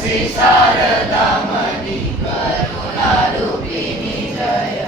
श्री शारदामणि करुणारूपिणी जय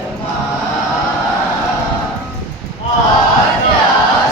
आद्या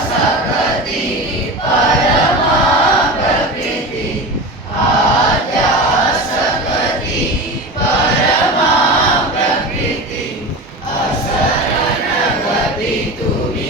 सकति परमा प्रकृति आद्या सकति परमा प्रकृति असरण गति तुमी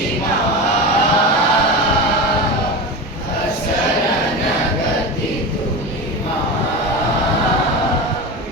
असरण गति तुमी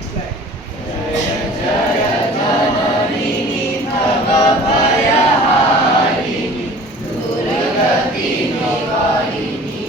जय जय जननी भव भयहारिणी दुर्गति निवारिणी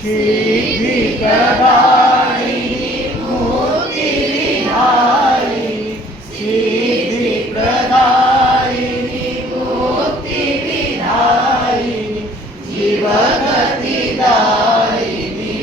सिद्धि प्रदायिनी मुक्ति विहारिणी सिद्धि प्रदायिनी मुक्ति विहारिणी जीवगति दायिनी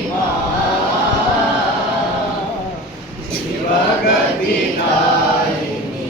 जीवगति दायिनी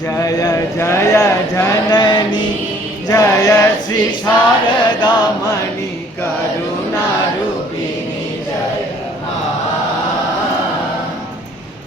जय जय जननी जय श्री शारदामणि करुणारूपिणी जय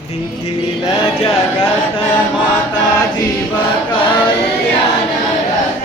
निखिल जगत माता जीव कल्याण रथ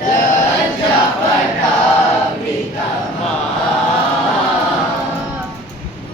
लज्जा पटावृता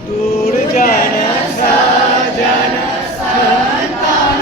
दुर्जन सजन संतान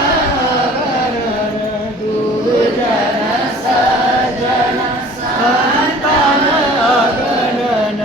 अगणन दुर्जन सजन संतान अगणन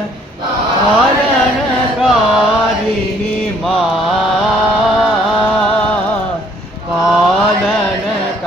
पालनकारिणी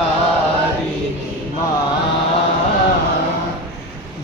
पालनकारिणी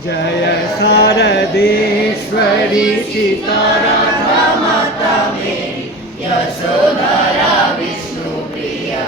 जय शारदेश्वरी सीताराधा माता मेरी यशोधरा विष्णुप्रिया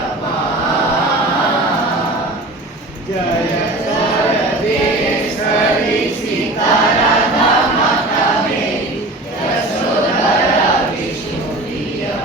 जय शारदेश्वरी सीताराधा माता मेरी यशोधरा विष्णुप्रिया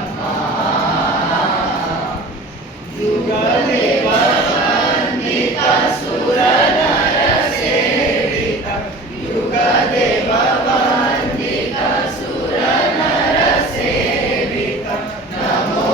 युगदेव वन्दिता सुर नर सेविता युगदेव वन्दिता सुर नर सेविता नमो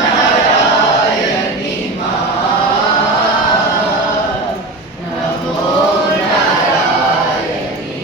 नारायणी नमो नारायणी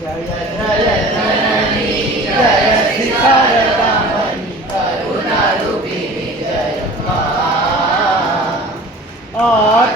जय जय जननी जय श्री शारदामणि करुणारूपिणी जय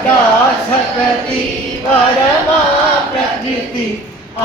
आकाशकति परमा प्रकृति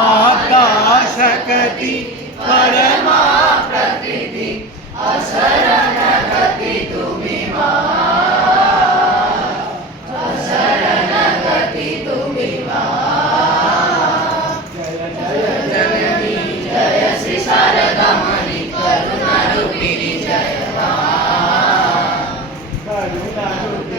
आकाशकति परमा प्रकृति असरण गति तुमी